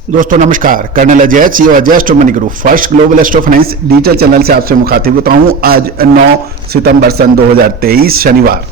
दोस्तों नमस्कार, colonel Ajay, CEO Ajay astro money group first global astro finance digital channel से आपसे मुखातिब होता हूं। आज 9 सितंबर सन 2023 शनिवार।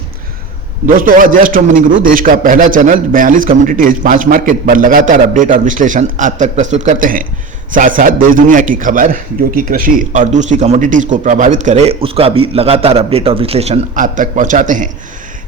दोस्तों, अजय एस्ट्रो मनी ग्रुप देश का पहला चैनल 42 कम्युनिटी एज 5 मार्केट पर लगातार अपडेट और विश्लेषण आप तक प्रस्तुत करते हैं। साथ साथ देश दुनिया की खबर जो कि कृषि और दूसरी कमोडिटीज को प्रभावित करे उसका भी लगातार अपडेट और विश्लेषण आप तक पहुंचाते हैं।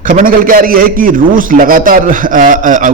खबर निकल के आ रही है कि रूस लगातार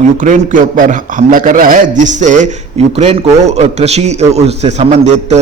यूक्रेन के ऊपर हमला कर रहा है, जिससे यूक्रेन को कृषि से संबंधित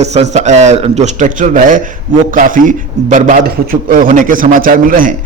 जो स्ट्रक्चर है वो काफ़ी बर्बाद होने के समाचार मिल रहे हैं।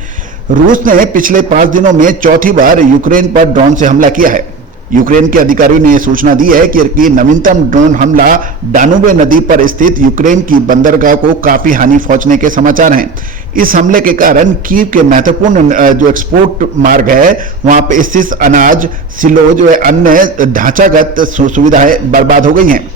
रूस ने पिछले 5 दिनों में चौथी बार यूक्रेन पर ड्रोन से हमला किया है। यूक्रेन के अधिकारियों ने यह सूचना दी है कि नवीनतम ड्रोन हमला डानुबे नदी पर स्थित यूक्रेन की बंदरगाह को काफी हानि पहुंचने के समाचार हैं। इस हमले के कारण कीव के महत्वपूर्ण जो एक्सपोर्ट मार्ग है वहां पे स्थित अनाज, सिलोज व अन्य ढांचागत सुविधाएं बर्बाद हो गई हैं।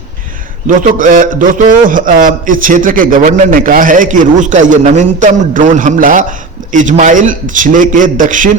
दोस्तों, इस क्षेत्र के गवर्नर ने कहा है कि रूस का यह नवीनतम ड्रोन हमला इजमाइल शिले के दक्षिण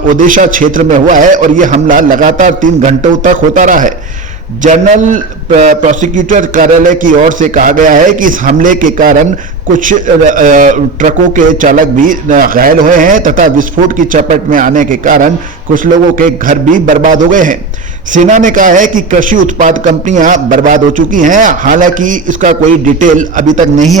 ओडेशा क्षेत्र में हुआ है और यह हमला लगातार 3 घंटों तक होता रहा है। जनरल प्रोसिक्यूटर कार्यालय की ओर से कहा गया है कि इस हमले के कारण कुछ ट्रकों के चालक भी घायल हुए हैं तथा विस्फोट की चपेट में आने के कारण कुछ लोगों के घर भी बर्बाद हो गए हैं। सेना ने कहा है कि कृषि उत्पाद कंपनियां बर्बाद हो चुकी हैं, हालांकि इसका कोई डिटेल अभी तक नहीं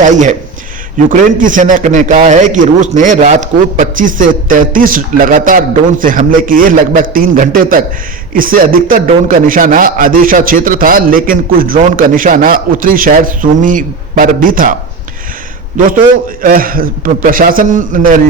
आई है। यूक्रेन की सेना ने कहा है कि रूस ने रात को 25 से 33 लगातार ड्रोन से हमले किए, लगभग 3 घंटे तक। इससे अधिकतर ड्रोन का निशाना ओडेशा क्षेत्र था, लेकिन कुछ ड्रोन का निशाना उत्तरी शहर सुमी पर भी था। दोस्तों,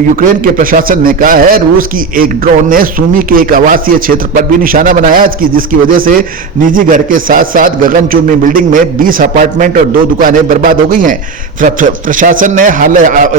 यूक्रेन के प्रशासन ने कहा है रूस की एक ड्रोन ने सुमी के एक आवासीय क्षेत्र पर भी निशाना बनाया, जिसकी वजह से निजी घर के साथ साथ गगनचुंबी बिल्डिंग में 20 अपार्टमेंट और 2 दुकानें बर्बाद हो गई हैं। प्रशासन ने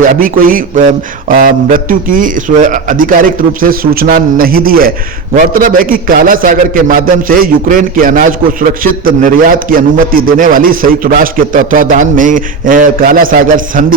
अभी कोई मृत्यु की आधिकारिक रूप से सूचना नहीं दी है। गौरतलब है कि काला सागर के माध्यम से यूक्रेन के अनाज को सुरक्षित निर्यात की अनुमति देने वाली संयुक्त राष्ट्र के तत्वाधान में काला सागर संधि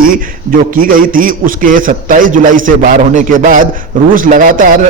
जो की गई थी उसके 27 जुलाई से बाहर होने के बाद रूस लगातार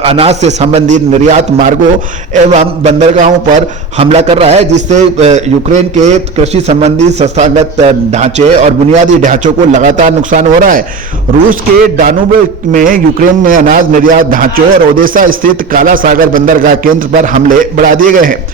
अनाज से संबंधित निर्यात मार्गों एवं बंदरगाहों पर हमला कर रहा है, जिससे यूक्रेन के कृषि संबंधी संस्थागत ढांचे और बुनियादी ढांचों को लगातार नुकसान हो रहा है। रूस के डानुबे में यूक्रेन में अनाज निर्यात ढांचों और ओडेसा स्थित काला सागर बंदरगाह केंद्र पर हमले बढ़ा दिए गए हैं।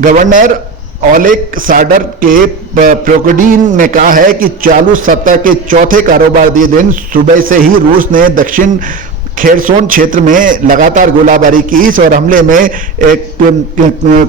गवर्नर ओलेग साडर के प्रोकोडीन ने कहा है कि चालू सप्ताह के चौथे कारोबार दिन सुबह से ही रूस ने दक्षिण खेरसोन क्षेत्र में लगातार गोलाबारी की। इस और हमले में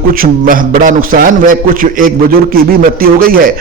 कुछ बड़ा नुकसान व एक बुजुर्ग की भी मृत्यु हो गई है।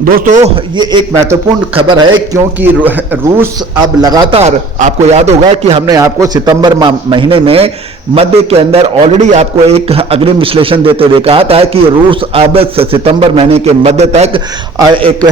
दोस्तों, ये एक महत्वपूर्ण खबर है क्योंकि रूस अब लगातार, आपको याद होगा कि हमने आपको सितंबर महीने में मध्य के अंदर ऑलरेडी आपको एक अग्रिम विश्लेषण देते हुए कहा था कि रूस अब सितंबर महीने के मध्य तक एक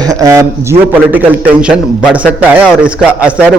जियोपॉलिटिकल टेंशन बढ़ सकता है और इसका असर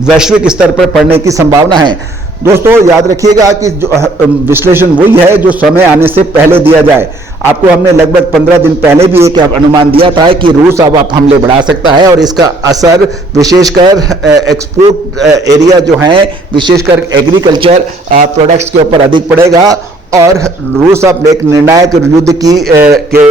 वैश्विक स्तर पर पड़ने की संभावना है। दोस्तों, याद रखिएगा कि जो विश्लेषण वही है जो समय आने से पहले दिया जाए। आपको हमने लगभग 15 दिन पहले भी एक अनुमान दिया था कि रूस अब हमले बढ़ा सकता है और इसका असर विशेषकर एक्सपोर्ट एरिया जो है, विशेषकर एग्रीकल्चर प्रोडक्ट्स के ऊपर अधिक पड़ेगा और रूस अब एक निर्णायक युद्ध के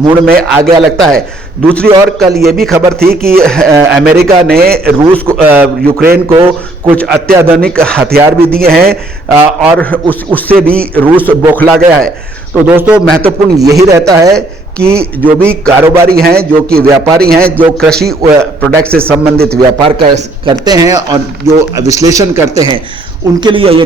मूड में आ गया लगता है। दूसरी ओर कल ये भी खबर थी कि अमेरिका ने रूस को यूक्रेन को कुछ अत्याधुनिक हथियार भी दिए हैं और उससे भी रूस बौखला गया है। तो दोस्तों, महत्वपूर्ण यही रहता है कि जो भी कारोबारी हैं, जो कि व्यापारी हैं, जो कृषि प्रोडक्ट से संबंधित व्यापार करते हैं और जो विश्लेषण करते हैं, उनके लिए ये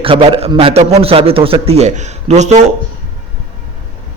खबर महत्वपूर्ण साबित हो सकती है। दोस्तों,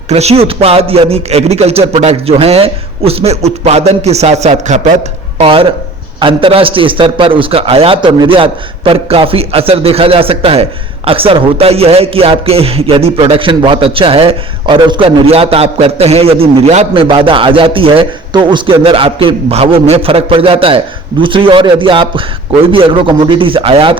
कृषि उत्पाद यानी एग्रीकल्चर प्रोडक्ट जो हैं उसमें उत्पादन के साथ साथ खपत और अंतर्राष्ट्रीय स्तर पर उसका आयात और निर्यात पर काफ़ी असर देखा जा सकता है। अक्सर होता यह है कि आपके यदि प्रोडक्शन बहुत अच्छा है और उसका निर्यात आप करते हैं, यदि निर्यात में बाधा आ जाती है तो उसके अंदर आपके भावों में फर्क पड़ जाता है। दूसरी ओर यदि आप कोई भी एग्रो कमोडिटीज आयात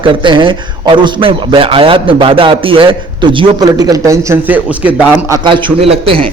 करते हैं और उसमें आयात में बाधा आती है तो जियोपॉलिटिकल टेंशन से उसके दाम आकाश छूने लगते हैं।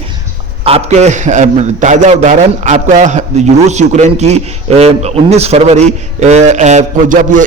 आपके ताज़ा उदाहरण आपका रूस यूक्रेन की 19 फरवरी को जब ये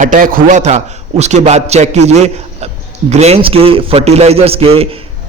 अटैक हुआ था उसके बाद चेक कीजिए, ग्रेन्स के, फर्टिलाइजर्स के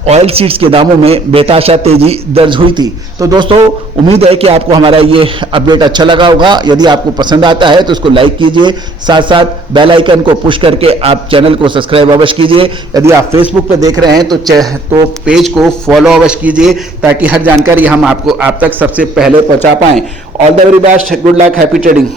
ऑयल सीड्स के दामों में बेतहाशा तेजी दर्ज हुई थी। तो दोस्तों उम्मीद है कि आपको हमारा ये अपडेट अच्छा लगा होगा। यदि आपको पसंद आता है तो इसको लाइक कीजिए, साथ साथ बेल आइकन को पुश करके आप चैनल को सब्सक्राइब अवश्य कीजिए। यदि आप फेसबुक पर देख रहे हैं तो पेज को फॉलो अवश्य कीजिए, ताकि हर जानकारी हम आपको आप तक सबसे पहले पहुंचा पाएं। All the very best, good luck, happy trading.